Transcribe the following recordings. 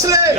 فیصلے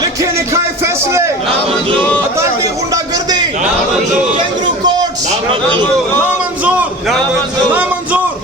لکھے لکھائے فیصلے عدالتی غنڈہ گردی کینگرو کورٹس نامنظور نامنظور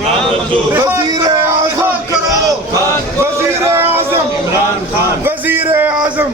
وزیر اعظم وزیر اعظم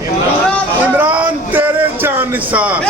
عمران تیرے جان نثار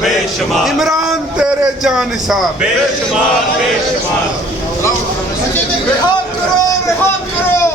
بے شمار عمران تیرے جان نثار بے شمار رہا کرو رہا کرو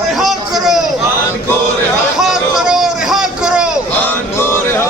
رہا کرو رہا کرو رہا کرو رہا کرو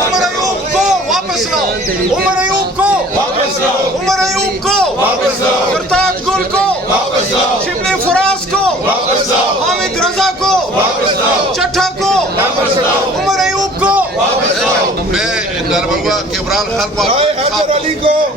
عمر ایوب کو واپس لاؤ عمر ایوب کو واپس لاؤ عمر ایوب کو واپس لاؤ سرتاج گل کو واپس لاؤ شبلی فراز کو واپس لاؤ حامد رضا کو واپس لاؤ چٹھا کو واپس لاؤ عمر ایوب کو واپس لاؤ میں نرمنگا کے عمران خان کو رائے حیدر علی کو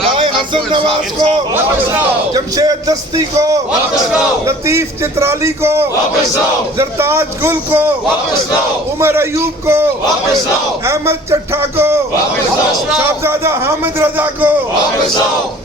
رائے حسن نواز کو جمشید دستی کو لطیف چترالی کو زرتاج گل کو عمر ایوب کو احمد چٹھا کو صاحبزادہ حامد رضا کو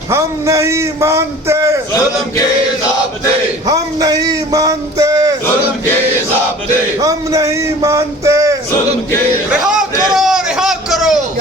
ہم نہیں مانتے ظلم کے ضابطے ہم نہیں مانتے ظلم کے ضابطے ہم نہیں مانتے ظلم کے رہا کرو رہا کرو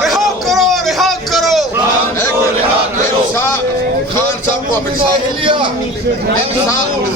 رہا کرو رہا کرو خان صاحب کو انصاف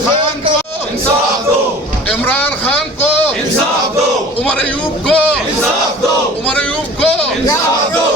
خان کو انصاف دو عمران خان کو انصاف دو عمر ایوب کو انصاف دو عمر ایوب کو انصاف دو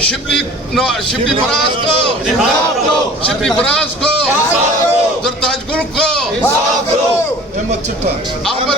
شبلی فراز کو شبلی فراز کو زرتاج گل کو احمد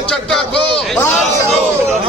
چٹھا کو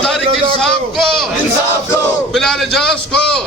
طارق انصاف کو بلال اجاز کو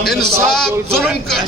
انصاف ظلم کا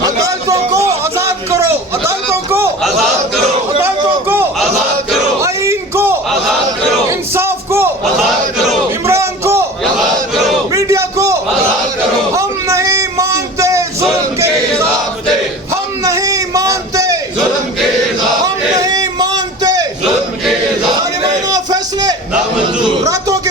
عدالتوں کو آزاد کرو عدالتوں کو آزاد کرو عدالتوں کو آزاد کرو آئین کو آزاد کرو انصاف کو آزاد کرو عمران کو آزاد کرو میڈیا کو آزاد کرو ہم نہیں مانتے ظلم کے ضابطے ہم نہیں مانتے ظلم کے ہم نہیں مانتے ظلم کے ظالمانہ فیصلے نامنظور راتوں کے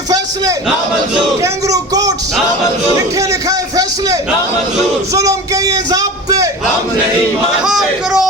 فیصلے نامنظور کینگرو کورٹس نامنظور لکھے لکھائے فیصلے نامنظور ظلم کے یہ ضابطے ہم نہیں رہا مانتے کرو